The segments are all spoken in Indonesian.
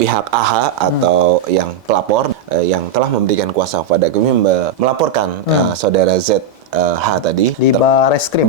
pihak AH atau yang pelapor yang telah memberikan kuasa kepada kami melaporkan saudara Z H tadi di Bareskrim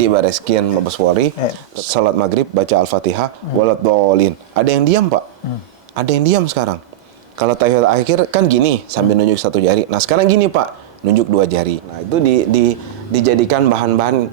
Mabes Polri salat maghrib baca Al-Fatihah waladhdallin. Ada yang diam, Pak. Ada yang diam sekarang. Kalau tahiyat akhir kan gini sambil nunjuk satu jari. Nah, sekarang gini, Pak, nunjuk dua jari. Nah, itu dijadikan bahan-bahan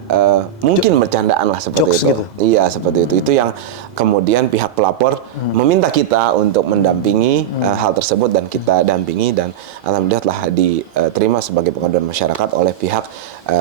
mungkin bercandaan lah seperti itu. Gitu. Iya, seperti itu. Itu yang kemudian pihak pelapor meminta kita untuk mendampingi hal tersebut dan kita dampingi dan alhamdulillah telah diterima sebagai pengaduan masyarakat oleh pihak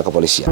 kepolisian.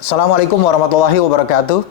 Assalamualaikum warahmatullahi wabarakatuh.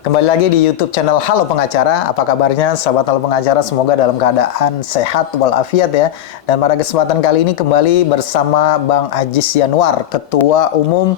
Kembali lagi di YouTube channel Halo Pengacara. Apa kabarnya sahabat Halo Pengacara? Semoga dalam keadaan sehat walafiat ya. Dan pada kesempatan kali ini kembali bersama Bang Ajis Yanwar, Ketua Umum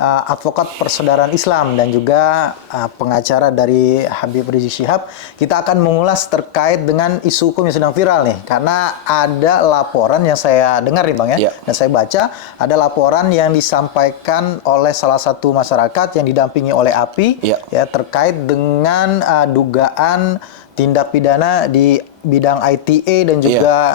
Advokat Persaudaraan Islam dan juga pengacara dari Habib Rizik Syihab. Kita akan mengulas terkait dengan isu hukum yang sedang viral nih, karena ada laporan yang saya dengar nih Bang ya, dan saya baca ada laporan yang disampaikan oleh salah satu masyarakat yang didampingi oleh API ya terkait dengan dugaan tindak pidana di bidang ITE dan juga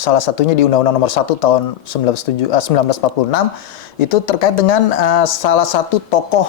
salah satunya di Undang-Undang Nomor 1 tahun 1946 itu terkait dengan salah satu tokoh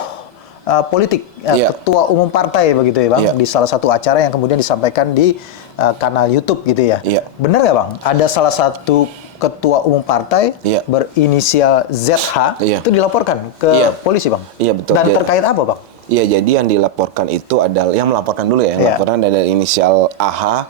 politik, ketua umum partai begitu ya Bang, di salah satu acara yang kemudian disampaikan di kanal YouTube gitu ya. Benar nggak Bang? Ada salah satu ketua umum partai berinisial ZH itu dilaporkan ke polisi Bang? Iya betul. Dan terkait apa Bang? Iya, jadi yang dilaporkan itu adalah yang melaporkan dulu ya. Yang laporan ada inisial AH.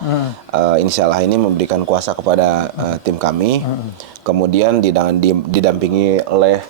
Inisial AH ini memberikan kuasa kepada tim kami. Kemudian didampingi oleh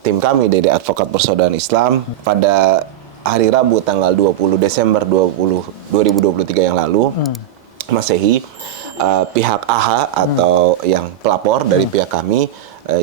tim kami dari Advokat Persaudaraan Islam pada hari Rabu tanggal 20 Desember 2023 yang lalu, Masehi, pihak AH atau yang pelapor dari pihak kami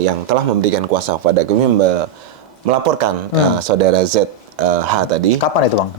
yang telah memberikan kuasa kepada kami melaporkan saudara Z H tadi. Kapan itu Bang?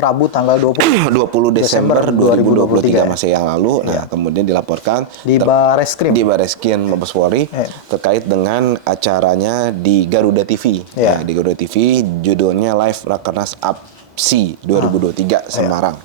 Rabu tanggal 20 Desember 2023 masih yang lalu. Nah, kemudian dilaporkan di Bareskrim Mabes Polri terkait dengan acaranya di Garuda TV. Di Garuda TV judulnya Live Rakernas APSI 2023 Semarang.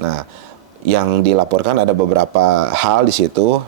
Nah, yang dilaporkan ada beberapa hal di situ.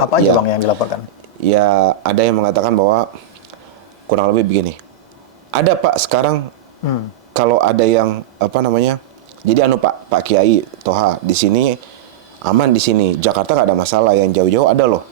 Apa aja Bang yang dilaporkan? Ya, ada yang mengatakan bahwa kurang lebih begini. Ada Pak sekarang kalau ada yang jadi Pak Kiai Toha di sini aman, di sini Jakarta nggak ada masalah, yang jauh-jauh ada loh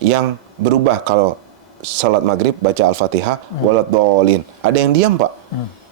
yang berubah kalau salat maghrib baca Al-Fatihah waladhdallin. Ada yang diam Pak,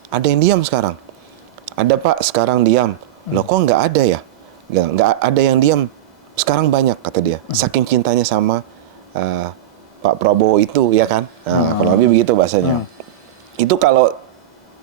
ada yang diam sekarang. Ada Pak sekarang diam. Loh kok nggak ada ya? Nggak ada yang diam sekarang, banyak kata dia. Saking cintanya sama Pak Prabowo itu ya kan, kurang lebih begitu bahasanya. Itu kalau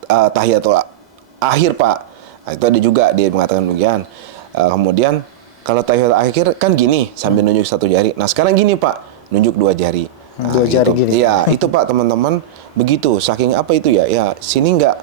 tahiyatul akhir Pak, nah, itu ada juga dia mengatakan demikian. Kemudian kalau tahiyatul akhir kan gini sambil nunjuk satu jari. Nah sekarang gini Pak, nunjuk dua jari. Dua jari gini. Iya itu Pak, teman-teman begitu. Saking apa itu ya? Ya sini nggak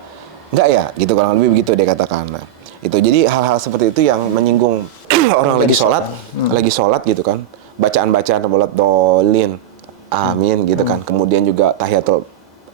ya, gitu kurang lebih begitu dia katakan. Nah, itu jadi hal-hal seperti itu yang menyinggung orang lagi sholat gitu kan, bacaan-bacaan waladhdallin, amin gitu kan. Kemudian juga tahiyatul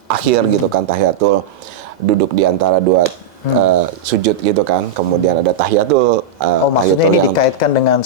akhir gitu kan, tahiyatul duduk di antara dua sujud gitu kan. Kemudian ada tahiyatul. Maksudnya ini dikaitkan dengan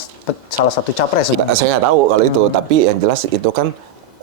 salah satu capres? Saya nggak tahu kalau itu, tapi yang jelas itu kan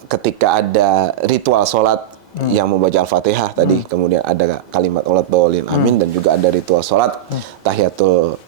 ketika ada ritual sholat yang membaca Al-Fatihah tadi, kemudian ada kalimat waladhdallin, amin, dan juga ada ritual sholat tahiyatul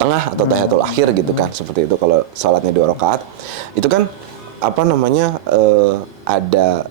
tengah atau tahiyatul akhir gitu kan, seperti itu kalau sholatnya 2 rakaat. Itu kan ada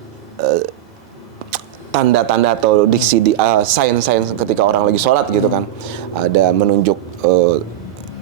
tanda-tanda atau diksi sign-sign ketika orang lagi sholat gitu kan, ada menunjuk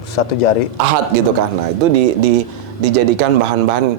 satu jari ahad gitu kan. Nah itu dijadikan bahan-bahan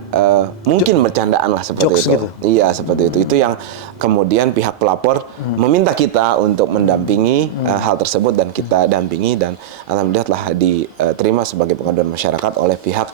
mungkin bercandaan lah seperti itu. Gitu. Iya seperti itu. Itu yang kemudian pihak pelapor meminta kita untuk mendampingi hal tersebut dan kita dampingi dan alhamdulillah telah diterima sebagai pengaduan masyarakat oleh pihak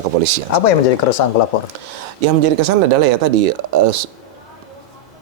kepolisian. Apa yang menjadi keresahan pelapor? Yang menjadi keresahan adalah ya tadi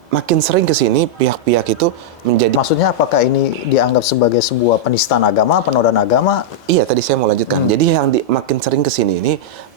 makin sering ke sini pihak-pihak itu menjadi. Maksudnya apakah ini dianggap sebagai sebuah penistaan agama, penodaan agama? Iya, tadi saya mau lanjutkan. Jadi yang makin sering ke sini ini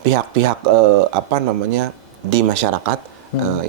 pihak-pihak apa namanya di masyarakat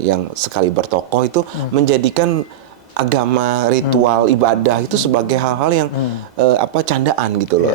yang sekali bertokoh itu menjadikan agama, ritual, ibadah itu sebagai hal-hal yang apa candaan gitu loh.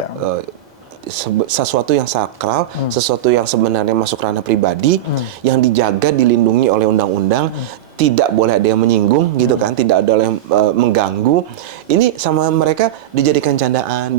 Sesuatu yang sakral, sesuatu yang sebenarnya masuk ranah pribadi, yang dijaga, dilindungi oleh undang-undang, tidak boleh ada yang menyinggung gitu kan, tidak ada yang mengganggu. Ini sama mereka dijadikan candaan,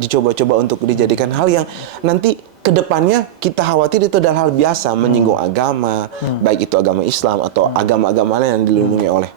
dicoba-coba untuk dijadikan hal yang nanti kedepannya kita khawatir itu adalah hal biasa, menyinggung agama, baik itu agama Islam atau agama-agama lain yang dilindungi oleh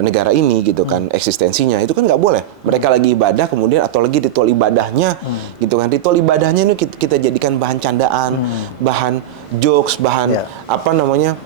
negara ini gitu kan, eksistensinya itu kan nggak boleh. Mereka lagi ibadah kemudian atau lagi ritual ibadahnya gitu kan, ritual ibadahnya ini kita jadikan bahan candaan, bahan jokes, bahan apa namanya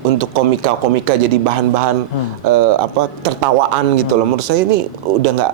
untuk komika jadi bahan-bahan apa tertawaan gitu loh. Menurut saya ini udah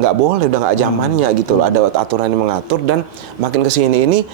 nggak boleh, udah nggak zamannya gitu loh. Ada aturan yang mengatur dan makin kesini ini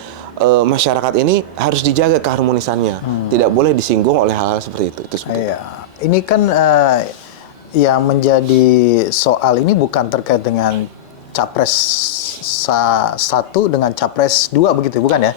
masyarakat ini harus dijaga keharmonisannya, tidak boleh disinggung oleh hal-hal seperti itu. Itu ini kan yang menjadi soal ini bukan terkait dengan capres 1 dengan capres 2 begitu, bukan ya?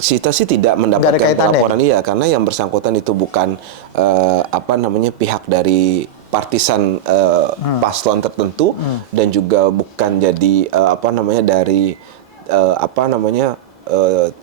Kita sih tidak mendapatkan laporan karena yang bersangkutan itu bukan apa namanya pihak dari partisan paslon tertentu dan juga bukan jadi apa namanya dari apa namanya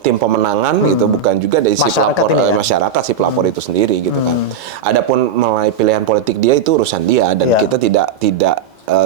tim pemenangan gitu, bukan juga dari si pelapor masyarakat si pelapor itu sendiri gitu kan. Adapun melalui pilihan politik dia itu urusan dia dan kita tidak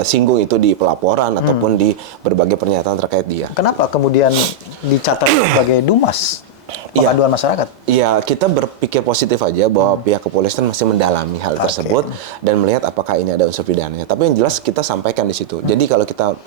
singgung itu di pelaporan ataupun di berbagai pernyataan terkait dia. Kenapa kemudian dicatat sebagai Dumas pengaduan masyarakat? Iya, kita berpikir positif aja bahwa pihak kepolisian masih mendalami hal tersebut dan melihat apakah ini ada unsur pidananya. Tapi yang jelas kita sampaikan di situ. Jadi kalau kita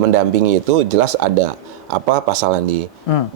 mendampingi itu jelas ada apa pasal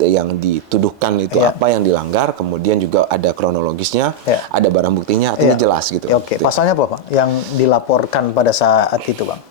yang dituduhkan itu apa yang dilanggar, kemudian juga ada kronologisnya, ada barang buktinya, artinya jelas gitu. Pasalnya apa, Pak? Yang dilaporkan pada saat itu, Bang?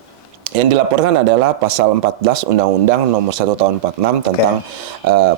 Yang dilaporkan adalah pasal 14 Undang-Undang Nomor 1 Tahun 46 tentang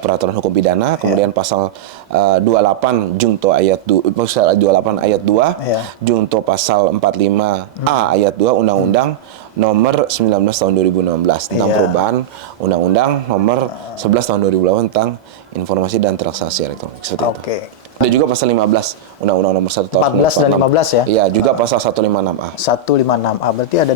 peraturan hukum pidana, kemudian pasal 28 Junto ayat 2, pasal 28 ayat 2, Junto pasal 45A ayat 2 Undang-Undang Nomor 19 Tahun 2016 tentang perubahan Undang-Undang Nomor 11 Tahun 2008 tentang informasi dan transaksi elektronik seperti itu. Ada juga pasal 15 Undang-Undang Nomor 1 Tahun 14 dan 15 ya? Iya, juga pasal 156A. 156A berarti ada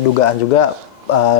dugaan juga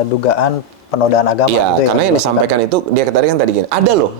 dugaan penodaan agama. Iya, gitu karena yang disampaikan itu dia tadi gini, ada loh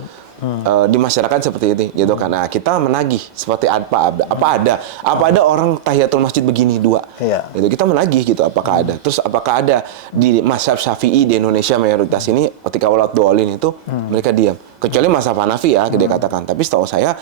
di masyarakat seperti ini, gitu kan. Nah, kita menagih seperti apa ada orang tahiyatul masjid begini 2, gitu. Kita menagih gitu, apakah ada. Terus apakah ada di mazhab Syafi'i di Indonesia mayoritas ini ketika walat dolin itu mereka diam. Kecuali mazhab Hanafi ya, dia katakan. Tapi setahu saya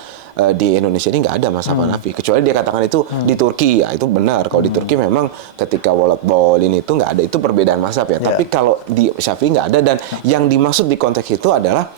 di Indonesia ini nggak ada mazhab Hanafi. Kecuali dia katakan itu di Turki, ya itu benar. Kalau di Turki memang ketika walat dolin itu nggak ada, itu perbedaan mazhab ya. Tapi kalau di Syafi'i nggak ada, dan yang dimaksud di konteks itu adalah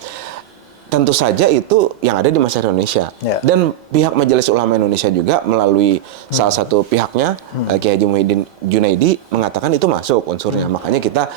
tentu saja itu yang ada di masyarakat Indonesia. Dan pihak Majelis Ulama Indonesia juga melalui salah satu pihaknya, Kiai Haji Muhyiddin Junaidi, mengatakan itu masuk unsurnya. Makanya kita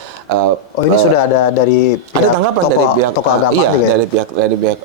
ini sudah ada dari pihak ada tanggapan dari pihak tokoh agama iya, juga dari pihak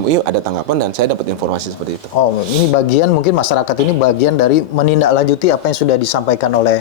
MUI ada tanggapan dan saya dapat informasi seperti itu. Oh, ini bagian mungkin masyarakat ini bagian dari menindaklanjuti apa yang sudah disampaikan oleh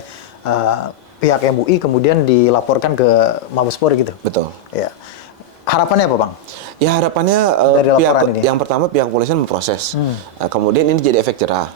pihak MUI kemudian dilaporkan ke Mabes Polri gitu. Betul. Ya. Harapannya apa, Bang? Ya harapannya yang pertama pihak kepolisian memproses. Kemudian ini jadi efek jerah.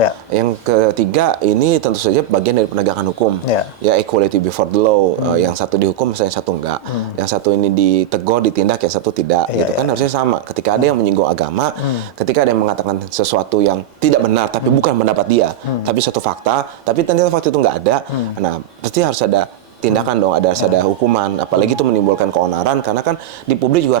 Yang ketiga ini tentu saja bagian dari penegakan hukum. Ya equality before the law. Yang satu dihukum, misalnya satu enggak. Yang satu ini ditegur, ditindak, yang satu tidak. Gitu kan harusnya sama. Ketika ada yang menyinggung agama, ketika ada yang mengatakan sesuatu yang tidak benar, tapi bukan pendapat dia, tapi suatu fakta, tapi ternyata fakta itu enggak ada. Nah, pasti harus ada tindakan dong, ada hukuman, apalagi itu menimbulkan keonaran karena kan di publik juga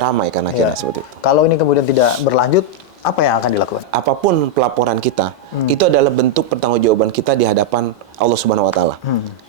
ramai karena kira seperti itu. Kalau ini kemudian tidak berlanjut, apa yang akan dilakukan? Apapun pelaporan kita, itu adalah bentuk pertanggungjawaban kita di hadapan Allah Subhanahu Wa Taala.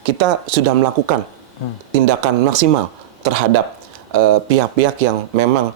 Kita sudah melakukan tindakan maksimal terhadap pihak-pihak yang memang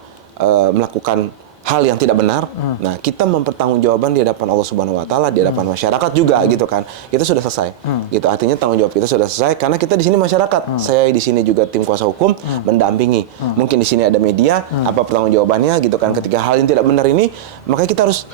melakukan hal yang tidak benar. Nah, kita mempertanggungjawabkan di hadapan Allah Subhanahu Wa Taala, di hadapan masyarakat juga gitu kan. Kita sudah selesai. Gitu. Artinya tanggung jawab kita sudah selesai karena kita di sini masyarakat. Saya di sini juga tim kuasa hukum mendampingi. Mungkin di sini ada media, apa pertanggungjawabannya gitu kan ketika hal yang tidak benar ini, maka kita harus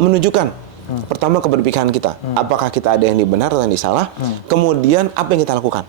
menunjukkan Pertama keberpihakan kita. Apakah kita ada yang dibenar atau yang disalah? Kemudian apa yang kita lakukan?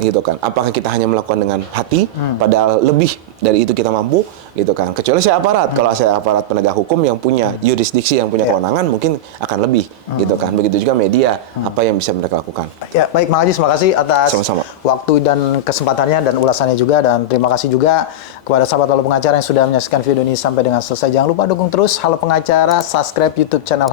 Gitu kan. Apakah kita hanya melakukan dengan hati padahal lebih dari itu kita mampu gitu kan. Kecuali saya aparat. Kalau saya aparat penegak hukum yang punya yurisdiksi, yang punya kewenangan mungkin akan lebih gitu kan. Begitu juga media, apa yang bisa mereka lakukan. Ya, baik Mang Haji, terima kasih atas Sama-sama. waktu dan kesempatannya dan ulasannya juga, dan terima kasih juga kepada sahabat Halo Pengacara yang sudah menyaksikan video ini sampai dengan selesai. Jangan lupa dukung terus Halo Pengacara, subscribe YouTube channel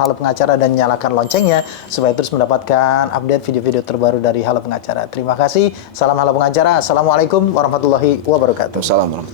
Halo Pengacara dan nyalakan loncengnya supaya terus mendapatkan update video-video terbaru dari Halo Pengacara. Terima kasih. Salam Halo Pengacara. Assalamualaikum warahmatullahi wabarakatuh. Assalamualaikum warahmatullahi wabarakatuh.